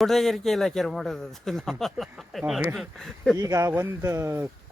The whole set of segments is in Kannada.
ತೋಟಗಾರಿಕೆ ಇಲಾಖೆಯವ್ರು ಮಾಡೋದು ಅದು ಈಗ ಒಂದು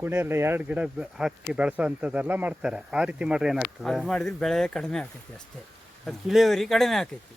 ಕುಣಿಯಲ್ಲಿ 2 ಗಿಡ ಹಾಕಿ ಬೆಳೆಸೋ ಅಂಥದ್ದೆಲ್ಲ ಮಾಡ್ತಾರೆ. ಆ ರೀತಿ ಮಾಡ್ರೆ ಏನಾಗ್ತದೆ? ಅದು ಮಾಡಿದ್ರೆ ಬೆಳೆ ಕಡಿಮೆ ಆಕೈತಿ ಅಷ್ಟೇ, ಅದು ಇಳುವರಿ ಕಡಿಮೆ ಆಕೈತಿ.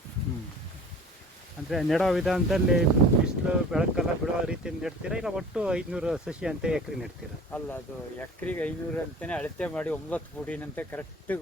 ಅಂದರೆ ನೆಡೋ ವಿಧಾನದಲ್ಲಿ ಬಿಸಿಲು ಬೆಳಕೆಲ್ಲ ಬಿಡೋ ರೀತಿ ನೆಡ್ತೀರಾ, ಇಲ್ಲ ಒಟ್ಟು 500 ಸಸಿ ಅಂತ ಎಕರೆ ನೆಡ್ತೀರಾ? ಅಲ್ಲ, ಅದು ಎಕರೆಗೆ 500 ಅಂತಲೇ ಅಳತೆ ಮಾಡಿ 9 ಫೂಟಿನಂತೆ ಕರೆಕ್ಟ್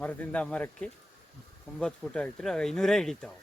ಮರದಿಂದ ಮರಕ್ಕೆ 9 ಫೂಟ್ ಹಾಕಿದ್ರೆ 500 ಹಿಡಿತಾವೆ.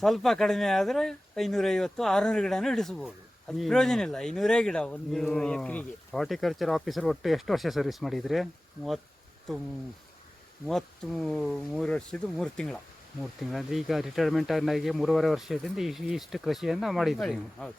ಸ್ವಲ್ಪ ಕಡಿಮೆ ಆದರೆ 550 600 ಗಿಡನೂ ಹಿಡಿಸ್ಬೋದು. ಅದು ಪ್ರಯೋಜನ ಇಲ್ಲ, 500 ಗಿಡ ಒಂದು ಎಕರೆಗೆ. ಹಾರ್ಟಿಕಲ್ಚರ್ ಆಫೀಸರ್ ಒಟ್ಟು ಎಷ್ಟು ವರ್ಷ ಸರ್ವಿಸ್ ಮಾಡಿದ್ರಿ? 33 ವರ್ಷದ್ದು 3 ತಿಂಗಳ. 3 ತಿಂಗಳು ಅಂದರೆ ಈಗ ರಿಟೈರ್ಮೆಂಟ್ ಆಗಿ 3.5 ವರ್ಷದಿಂದ ಇಷ್ಟು ಕೃಷಿಯನ್ನು ಮಾಡಿದ್ರಿ ನೀವು? ಹೌದು.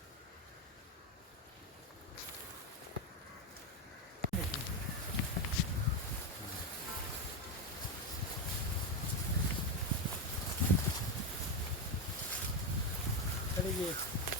ಕಡೆಗೆ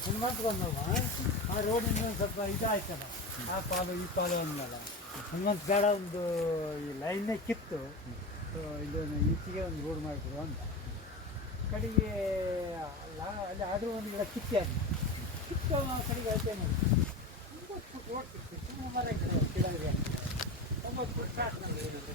ಹನುಮಂತ ಬಂದವ, ಆ ರೋಡಿಂದ ಸ್ವಲ್ಪ ಇದಾಯ್ತಲ್ಲ, ಆ ಪಾಲು ಈ ಪಾಲು ಅಂದಲ್ಲ, ಹನುಮಂತ ಬೇಡ ಒಂದು ಈ ಲೈನ್ನೇ ಕಿತ್ತು ಇದನ್ನು ಈಚೆಗೆ ಒಂದು ರೋಡ್ ಮಾಡಿಬಿಡು ಅಂತ. ಕಡೆಗೆ ಅಲ್ಲಿ ಆದರೂ ಒಂದು ಗಿಡ ಕಿತ್ತೆ ಅಂತ ಕಿತ್ತು ಕಡೆಗೆ ಅಳತೆ ಮಾಡಿ 9 ಫುಟ್ ರೋಡ್ ಕಿತ್ತು, ಸುಮ್ಮನೆ ಮರ ಗಿಡ 9 ಫುಟ್ ಸ್ಟಾರ್ಟ್ ಮಾಡಿದ್ರೆ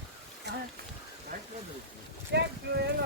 ಟ್ಯಾಕ್ಟ್ರು ಎಲ್ಲ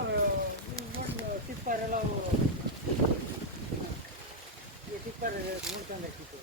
ಟಿಪ್ಪರ್ ಎಲ್ಲ ಟಿಪ್ಪರ್ ನೋಡ್ಕೊಂಡು ಕಿತ್ತು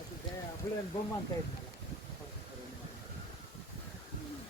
ಅದು ಹುಳದಲ್ಲಿ ಬೊಮ್ಮ ಅಂತ ಇದ್ನಲ್ಲ,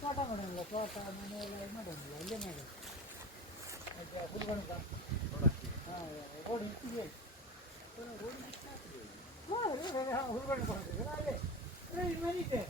ತೋಟ ಮಾಡೋಂಗಿಲ್ಲ, ತೋಟ ಮನೆಯೆಲ್ಲ ಇದು ಮಾಡೋಂಗಿಲ್ಲ, ಇಲ್ಲೇ ಮಾಡೋದು. ಅದು ಹುಡುಗನ ಹಾಂ ರೋಡ್ ಇಟ್ಟಿಗೆ ಹುಡುಗನ ಬಂದಿದೆ ಅಲ್ಲೇ ಮನೆ ಇದೆ.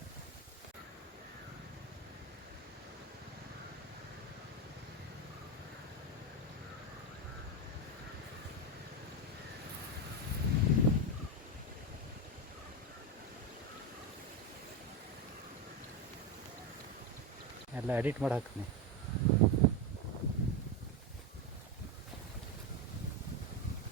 ಎಲ್ಲ ಎಡಿಟ್ ಮಾಡಾಕ್ತೀನಿ.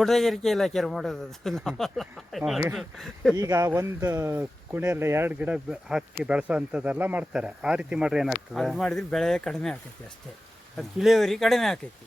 ತೋಟಗಾರಿಕೆ ಇಲಾಖೆಯವ್ರು ಮಾಡೋದು ಅದು ಈಗ ಒಂದು ಕುಣಿಯಲ್ಲಿ 2 ಗಿಡ ಹಾಕಿ ಬೆಳೆಸೋ ಅಂಥದ್ದೆಲ್ಲ ಮಾಡ್ತಾರೆ. ಆ ರೀತಿ ಮಾಡ್ರೆ ಏನಾಗ್ತದೆ? ಅದು ಮಾಡಿದ್ರೆ ಬೆಳೆ ಕಡಿಮೆ ಆಕೈತಿ ಅಷ್ಟೇ, ಅದು ಇಳುವರಿ ಕಡಿಮೆ ಆಕೈತಿ.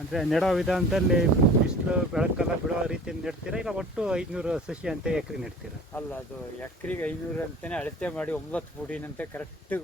ಅಂದರೆ ನೆಡೋ ವಿಧಾನದಲ್ಲಿ ಬಿಸಿಲು ಬೆಳಕೆಲ್ಲ ಬಿಡೋ ರೀತಿ ನೆಡ್ತೀರಾ, ಇಲ್ಲ ಒಟ್ಟು 500 ಸಸಿ ಅಂತ ಎಕರೆ ನೆಡ್ತೀರಾ? ಅಲ್ಲ, ಅದು ಎಕರೆಗೆ 500 ಅಂತಲೇ ಅಳತೆ ಮಾಡಿ 9 ಫೂಟಿನಂತೆ ಕರೆಕ್ಟ್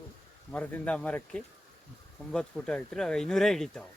ಮರದಿಂದ ಮರಕ್ಕೆ 9 ಫೂಟ್ ಹಾಕಿದ್ರೆ 500 ಹಿಡಿತಾವೆ.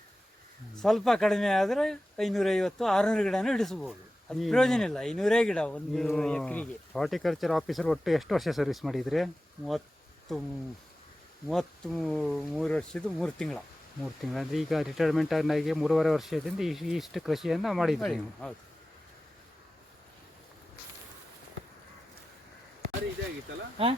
ಸ್ವಲ್ಪ ಕಡಿಮೆ ಆದರೆ 550 600 ಗಿಡನೂ ಹಿಡಿಸ್ಬೋದು. ಅದು ಪ್ರಯೋಜನ ಇಲ್ಲ, 500 ಗಿಡ ಒಂದು ಎಕರೆಗೆ. ಹಾರ್ಟಿಕಲ್ಚರ್ ಆಫೀಸರ್ ಒಟ್ಟು ಎಷ್ಟು ವರ್ಷ ಸರ್ವಿಸ್ ಮಾಡಿದ್ರಿ? 33 ವರ್ಷದ್ದು 3 ತಿಂಗಳ. 3 ತಿಂಗಳು ಅಂದರೆ ಈಗ ರಿಟೈರ್ಮೆಂಟ್ ಆಗಿ 3.5 ವರ್ಷದಿಂದ ಇಷ್ಟು ಕೃಷಿಯನ್ನು ಮಾಡಿದ್ರಿ ನೀವು? ಹೌದು.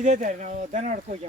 ಇದೇ ದಾರಿ, ನಾವು ದನ ಹೊಡ್ಕೋಗಿ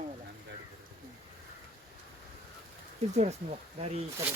ಇಲ್ಲಿ ತೋರಿಸ್ತೀವ ದಾರಿ ಈ ಕಡೆ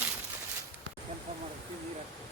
ಕೆಲಸ ಮಾಡೋಕ್ಕೆ ನೀರು ಹಾಕ್ತೀವಿ.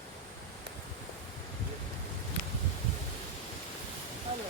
ಅಲ್ಲ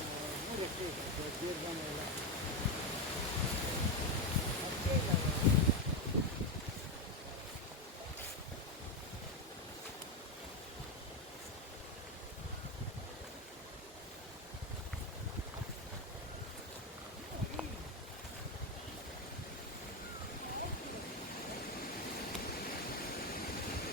3 ಎಕರೆ ದೀರ್ಘಾನ ಎಲ್ಲ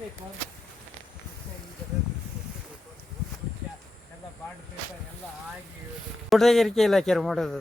ಮಾಡಬೇಕು ಎಲ್ಲ ಬಾಂಡ್ ಪೇಪರ್ ಎಲ್ಲ ಆಗಿ ತೋಟಗಾರಿಕೆ ಇಲಾಖೆ ಮಾಡೋದು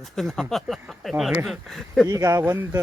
ಈಗ ಒಂದು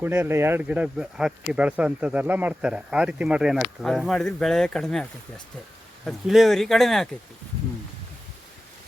ಕುಣಿಯಲ್ಲಿ 2 ಗಿಡ ಹಾಕಿ ಬೆಳೆಸೋವಂಥದ್ದೆಲ್ಲ ಮಾಡ್ತಾರೆ. ಆ ರೀತಿ ಮಾಡ್ರೆ ಏನಾಗ್ತದೆ? ಅದು ಮಾಡಿದ್ರೆ ಬೆಳೆ ಕಡಿಮೆ ಆಕೈತಿ ಅಷ್ಟೇ, ಅದು ಇಳುವರಿ ಕಡಿಮೆ ಆಕೈತಿ.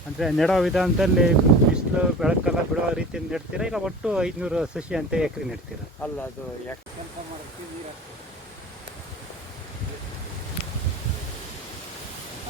ಅಂದರೆ ನೆಡೋ ವಿಧಾನದಲ್ಲಿ ಬಿಸಿಲು ಬೆಳಕೆಲ್ಲ ಬಿಡೋ ರೀತಿ ನೆಡ್ತೀರಾ ಇಲ್ಲ ಒಟ್ಟು 500 ಸಸಿ ಅಂತ ಎಕರೆ ನೆಡ್ತೀರಾ? ಅಲ್ಲ, ಅದು ಯಾಕೆ ಕೆಲಸ ಮಾಡೋಕ್ಕೆ ನೀರು ಹಾಕ್ತದೆ.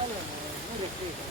ಅಲ್ಲ, 3 ಎಕರೆ ಇದೆ,